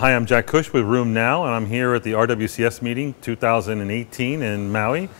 Hi, I'm Jack Cush with RheumNow, and I'm here at the RWCS meeting 2018 in Maui.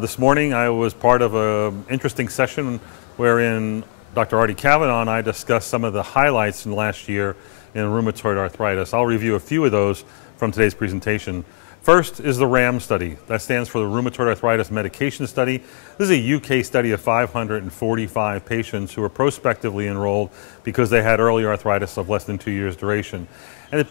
This morning I was part of an interesting session wherein Dr. Artie Cavanaugh and I discussed some of the highlights in last year in rheumatoid arthritis. I'll review a few of those from today's presentation. First is the RAM study. That stands for the Rheumatoid Arthritis Medication Study. This is a UK study of 545 patients who were prospectively enrolled because they had early arthritis of less than 2 years duration. And it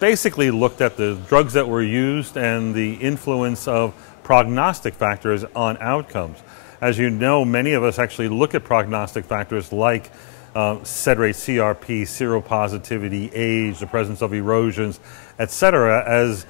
basically looked at the drugs that were used and the influence of prognostic factors on outcomes. As you know, many of us actually look at prognostic factors like SED rate, CRP, seropositivity, age, the presence of erosions, etc., as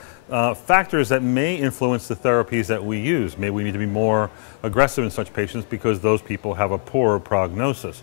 factors that may influence the therapies that we use. Maybe we need to be more aggressive in such patients because those people have a poorer prognosis.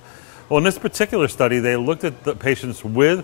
Well, in this particular study, they looked at the patients with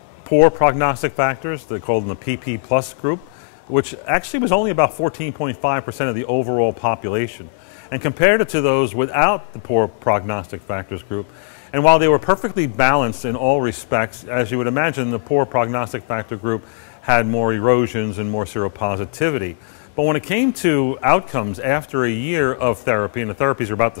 poor prognostic factors. They called them the PP plus group, which actually was only about 14.5% of the overall population, and compared it to those without the poor prognostic factors group. And while they were perfectly balanced in all respects, as you would imagine, the poor prognostic factor group had more erosions and more seropositivity. But when it came to outcomes after a year of therapy, and the therapies are about the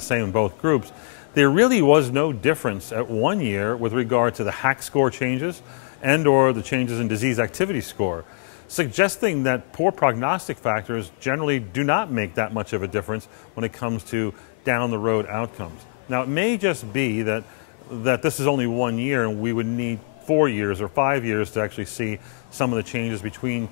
same in both groups, there really was no difference at 1 year with regard to the HAQ score changes and or the changes in disease activity score, suggesting that poor prognostic factors generally do not make that much of a difference when it comes to down the road outcomes. Now, it may just be that this is only 1 year and we would need 4 years or 5 years to actually see some of the changes between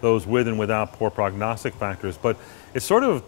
those with and without poor prognostic factors. But it sort of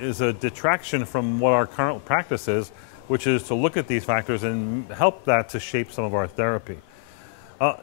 is a detraction from what our current practice is, which is to look at these factors and help that to shape some of our therapy.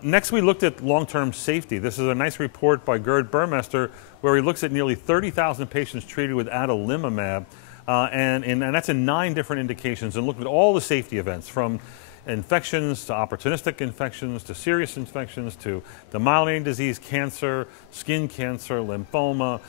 Next, we looked at long-term safety. This is a nice report by Gerd Burmester where he looks at nearly 30,000 patients treated with adalimumab, and that's in 9 different indications, and looked at all the safety events from infections to opportunistic infections to serious infections to demyelinating disease, cancer, skin cancer, lymphoma,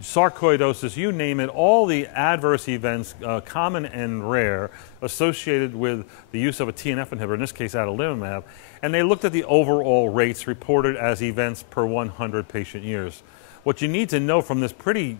sarcoidosis, you name it, all the adverse events, common and rare, associated with the use of a TNF inhibitor, in this case adalimumab, and they looked at the overall rates reported as events per 100 patient years. What you need to know from this pretty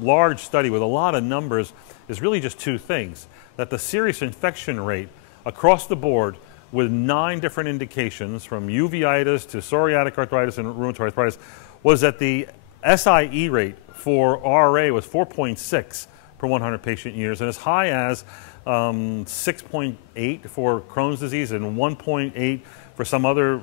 large study with a lot of numbers is really just 2 things: that the serious infection rate across the board with 9 different indications, from uveitis to psoriatic arthritis and rheumatoid arthritis, was that the SIE rate for RA was 4.6 per 100 patient years, and as high as 6.8 for Crohn's disease and 1.8 for some other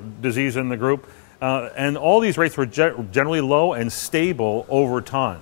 disease in the group. And all these rates were generally low and stable over time.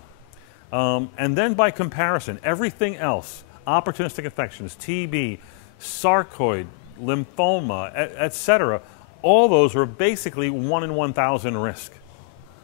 And then by comparison, everything else, opportunistic infections, TB, sarcoid, lymphoma, etc., all those were basically 1 in 1,000 risk.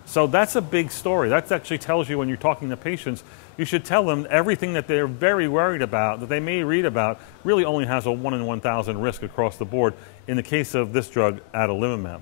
So that's a big story. That actually tells you, when you're talking to patients, you should tell them everything that they're very worried about, that they may read about, really only has a 1 in 1,000 risk across the board in the case of this drug, adalimumab.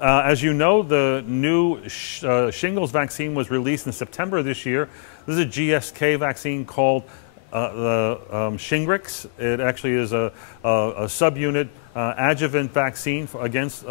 As you know, the new shingles vaccine was released in September of this year. This is a GSK vaccine called the Shingrix. It actually is a subunit adjuvant vaccine against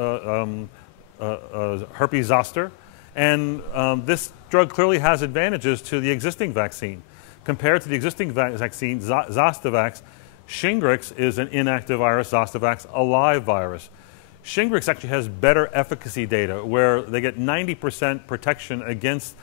herpes zoster. And this drug clearly has advantages to the existing vaccine. Compared to the existing vaccine, Zostavax, Shingrix is an inactive virus, Zostavax a live virus. Shingrix actually has better efficacy data where they get 90% protection against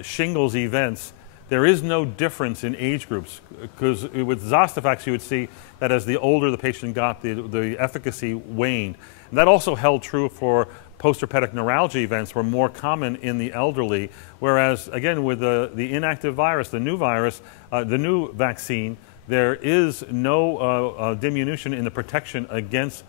shingles events. There is no difference in age groups, because with Zostavax you would see that as the older the patient got, the efficacy waned. And that also held true for post-herpetic neuralgia events, were more common in the elderly, whereas again with the inactive virus, the new vaccine, there is no diminution in the protection against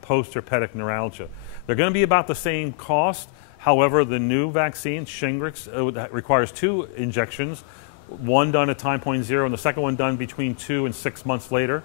post-herpetic neuralgia. They're going to be about the same cost. However, the new vaccine, Shingrix, requires 2 injections, one done at time point 0 and the second one done between 2 and 6 months later.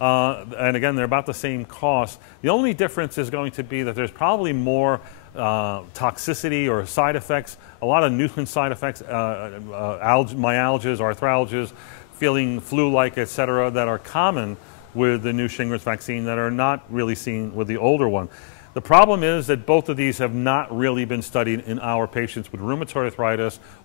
And again, they're about the same cost. The only difference is going to be that there's probably more toxicity or side effects, a lot of nuisance side effects, myalgias, arthralgias, feeling flu-like, etc., that are common with the new Shingrix vaccine that are not really seen with the older one. The problem is that both of these have not really been studied in our patients with rheumatoid arthritis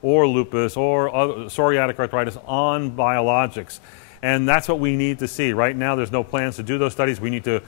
or lupus or psoriatic arthritis on biologics. And that's what we need to see. Right now, there's no plans to do those studies. We need to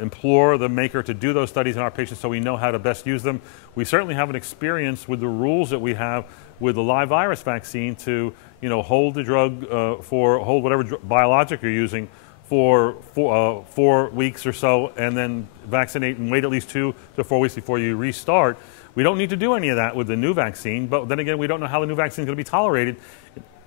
implore the maker to do those studies in our patients so we know how to best use them. We certainly have an experience with the rules that we have with the live virus vaccine to, hold the drug hold whatever biologic you're using for 4 weeks or so, and then vaccinate and wait at least 2 to 4 weeks before you restart. We don't need to do any of that with the new vaccine, but then again, we don't know how the new vaccine is going to be tolerated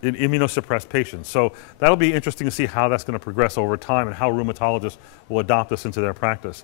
in immunosuppressed patients. So that'll be interesting to see how that's going to progress over time and how rheumatologists will adopt this into their practice.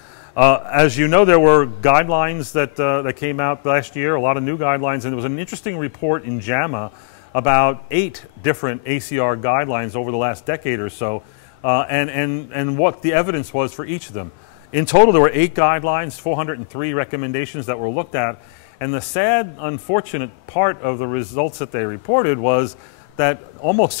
As you know, there were guidelines that came out last year, a lot of new guidelines, and there was an interesting report in JAMA about 8 different ACR guidelines over the last decade or so, and what the evidence was for each of them. In total, there were 8 guidelines, 403 recommendations that were looked at, and the sad, unfortunate part of the results that they reported was that almost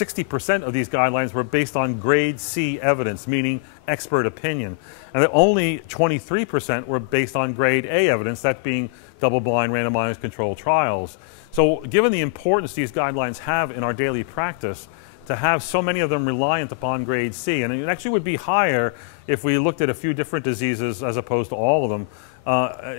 60% of these guidelines were based on grade C evidence, meaning expert opinion, and that only 23% were based on grade A evidence, that being double-blind randomized controlled trials. So given the importance these guidelines have in our daily practice, to have so many of them reliant upon grade C, and it actually would be higher if we looked at a few different diseases as opposed to all of them,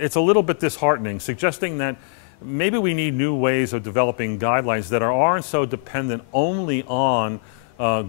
it's a little bit disheartening, suggesting that maybe we need new ways of developing guidelines that aren't so dependent only on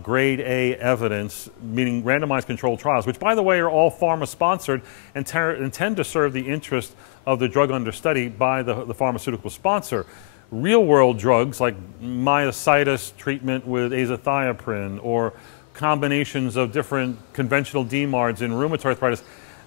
grade A evidence, meaning randomized controlled trials, which by the way are all pharma-sponsored and tend to serve the interest of the drug under study by the pharmaceutical sponsor. Real-world drugs like myositis treatment with azathioprine or combinations of different conventional DMARDs in rheumatoid arthritis,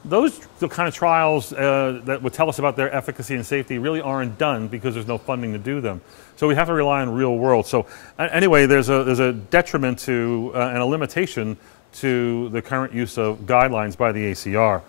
those the kind of trials that would tell us about their efficacy and safety really aren't done because there's no funding to do them. So we have to rely on real world. So anyway, there's a detriment to and a limitation to the current use of guidelines by the ACR.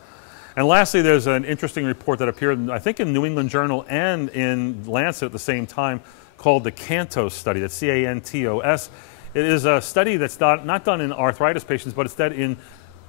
And lastly, there's an interesting report that appeared, I think, in New England Journal and in Lancet at the same time, called the CANTOS study. That's C-A-N-T-O-S. It is a study that's not done in arthritis patients, but it's done in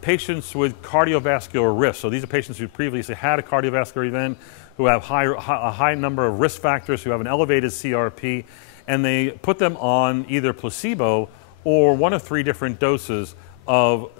patients with cardiovascular risk. So these are patients who previously had a cardiovascular event, who have a high number of risk factors, who have an elevated CRP, and they put them on either placebo or one of 3 different doses of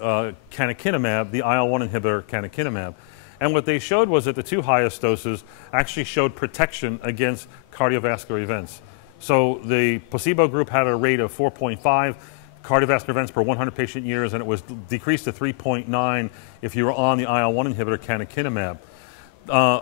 canakinumab, the IL-1 inhibitor canakinumab. And what they showed was that the 2 highest doses actually showed protection against cardiovascular events. So the placebo group had a rate of 4.5 cardiovascular events per 100 patient years, and it was decreased to 3.9 if you were on the IL-1 inhibitor canakinumab.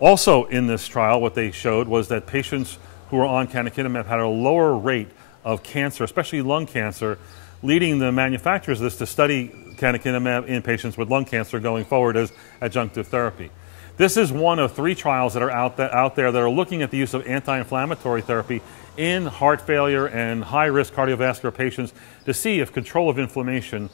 Also in this trial, what they showed was that patients who were on canakinumab had a lower rate of cancer, especially lung cancer, leading the manufacturers of this to study canakinumab in patients with lung cancer going forward as adjunctive therapy. This is one of 3 trials that are out there that are looking at the use of anti-inflammatory therapy in heart failure and high-risk cardiovascular patients to see if control of inflammation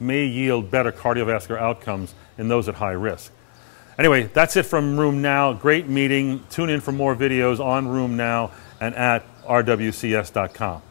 may yield better cardiovascular outcomes in those at high risk. Anyway, that's it from RheumNow. Great meeting. Tune in for more videos on RheumNow and at rwcs.com.